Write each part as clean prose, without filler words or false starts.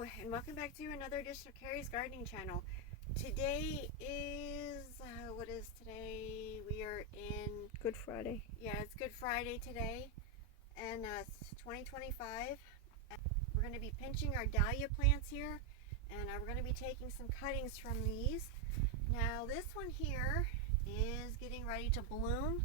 Hello, and welcome back to another edition of Carrie's Gardening Channel. Today is, what is today? We are in... Good Friday. Yeah, it's Good Friday today, and it's 2025. We're going to be pinching our dahlia plants here, and we're going to be taking some cuttings from these. Now, this one here is getting ready to bloom,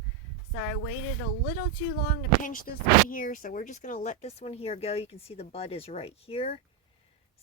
so I waited a little too long to pinch this one here, so we're just going to let this one here go. You can see the bud is right here.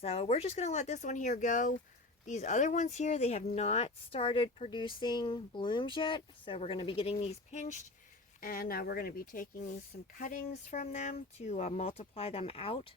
So we're just going to let this one here go. These other ones here, they have not started producing blooms yet. So we're going to be getting these pinched, and we're going to be taking some cuttings from them to multiply them out.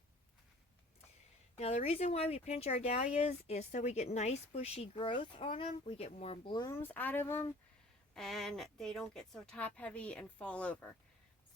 Now the reason why we pinch our dahlias is so we get nice bushy growth on them. We get more blooms out of them, and they don't get so top heavy and fall over.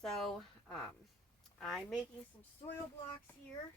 So I'm making some soil blocks here.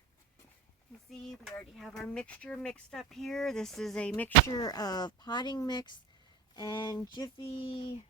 You can see we already have our mixture mixed up here. This is a mixture of potting mix and Jiffy,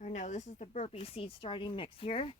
or no, this is the burpee seed starting mix here.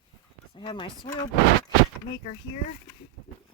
So I have my soil block maker here.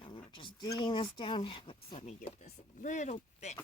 I'm just digging this down. Oops, let me get this a little bit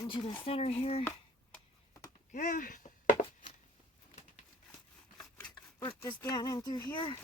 into the center here. Okay. Work this down in through here.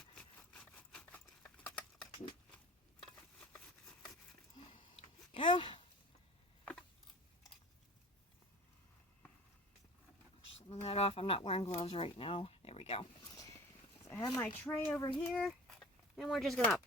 Go. Some of that off. I'm not wearing gloves right now. There we go. So I have my tray over here, and we're just gonna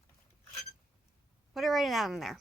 put it right down in there.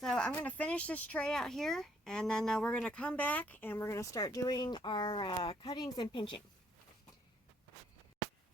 So I'm gonna finish this tray out here, and then we're gonna come back and we're gonna start doing our cuttings and pinching.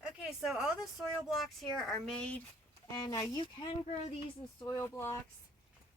Okay, so all the soil blocks here are made, and you can grow these in soil blocks.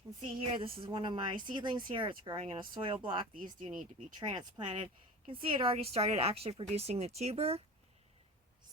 You can see here, this is one of my seedlings here. It's growing in a soil block. These do need to be transplanted. You can see it already started actually producing the tuber.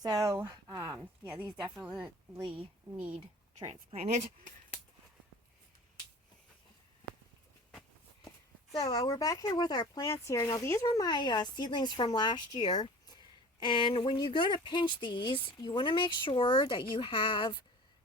So, yeah, these definitely need transplanted. So, we're back here with our plants here. Now, these were my seedlings from last year. And when you go to pinch these, you want to make sure that you have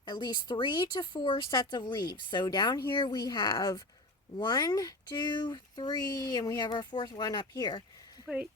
at least 3 to 4 sets of leaves. So down here we have 1, 2, 3, and we have our 4th one up here. Wait.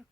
Okay.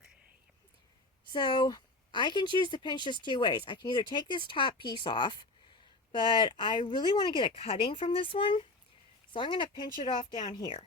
So I can choose to pinch this 2 ways. I can either take this top piece off, but I really want to get a cutting from this one. So I'm going to pinch it off down here.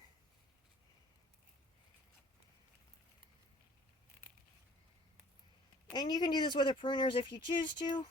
And you can do this with a pruners if you choose to.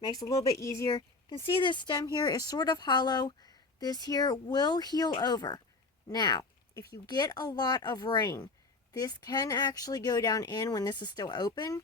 Makes it a little bit easier. You can see this stem here is sort of hollow. This here will heal over. Now, if you get a lot of rain, this can actually go down in when this is still open,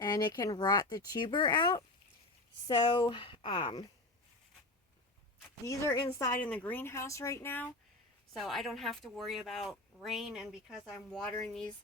and it can rot the tuber out. So, these are inside in the greenhouse right now, so I don't have to worry about rain, and because I'm watering these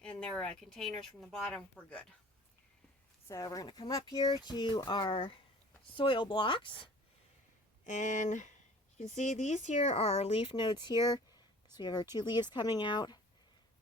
in their containers from the bottom, we're good. So we're going to come up here to our soil blocks, and you can see these here are our leaf nodes here. So we have our 2 leaves coming out.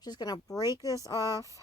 Just going to break this off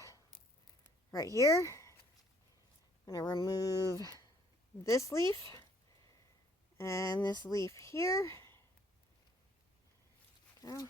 right here. I'm going to remove this leaf and this leaf here. Go.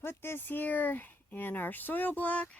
Put this here in our soil block.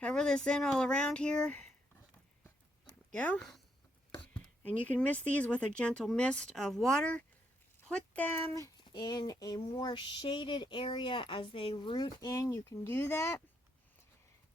Cover this in all around here. Go. And you can mist these with a gentle mist of water. Put them in a more shaded area as they root in. You can do that.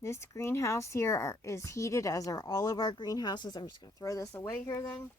This greenhouse here is heated, as are all of our greenhouses. I'm just going to throw this away here then.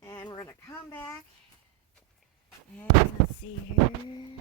And we're going to come back. And let's see here.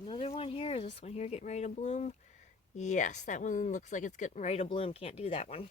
Another one here. Is this one here getting ready to bloom? Yes, that one looks like it's getting ready to bloom. Can't do that one.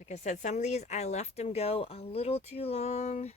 Like I said, some of these I left them go a little too long.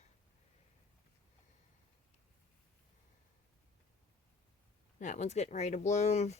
That one's getting ready to bloom.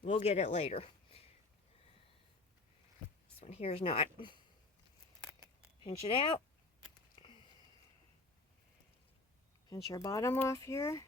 We'll get it later. This one here is not. Pinch it out. Pinch our bottom off here.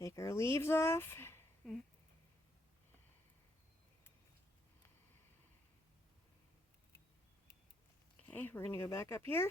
Take our leaves off. Okay, we're gonna go back up here.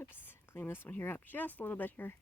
Oops, clean this one here up just a little bit here.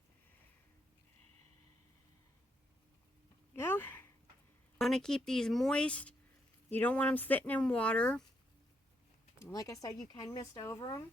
Go. Want to keep these moist. You don't want them sitting in water. Like I said, you can mist over them.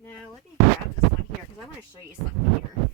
Now let me grab this one here because I want to show you something here.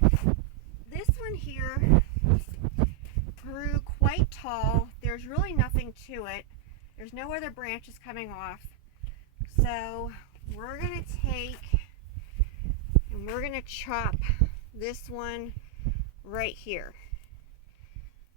This one here grew quite tall. There's really nothing to it. There's no other branches coming off. So we're going to take and we're going to chop this one right here.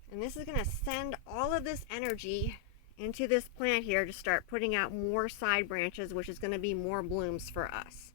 And this is going to send all of this energy into this plant here to start putting out more side branches, which is going to be more blooms for us.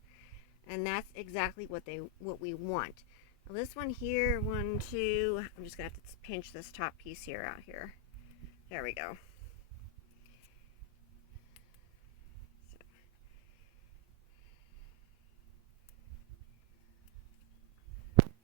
And that's exactly what we want. Now this one here, 1, 2, I'm just going to have to pinch this top piece here out here. There we go.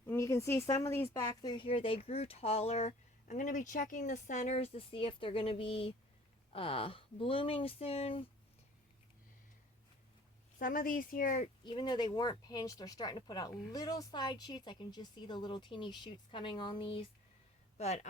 And you can see some of these back through here, they grew taller. I'm going to be checking the centers to see if they're going to be blooming soon. Some of these here, even though they weren't pinched, they're starting to put out little side shoots. I can just see the little teeny shoots coming on these. But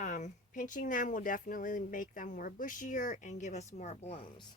pinching them will definitely make them more bushier and give us more blooms.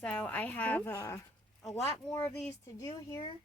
So I have a lot more of these to do here.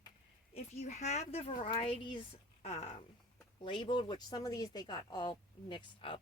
If you have the varieties labeled, which some of these they got all mixed up,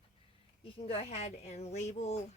you can go ahead and label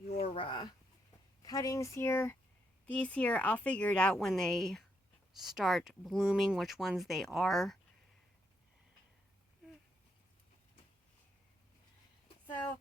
your cuttings here. These here, I'll figure it out when they start blooming which ones they are. So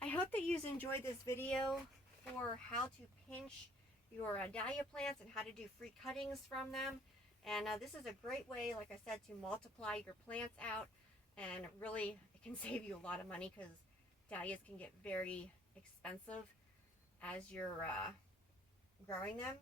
I hope that you enjoyed this video for how to pinch your dahlia plants and how to do free cuttings from them. And this is a great way, like I said, to multiply your plants out. And really, it can save you a lot of money because dahlias can get very expensive as you're growing them.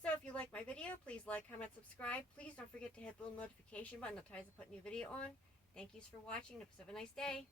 So if you like my video, please like, comment, subscribe. Please don't forget to hit the little notification button that tells you to put a new video on. Thank you for watching. Have a nice day.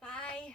Bye.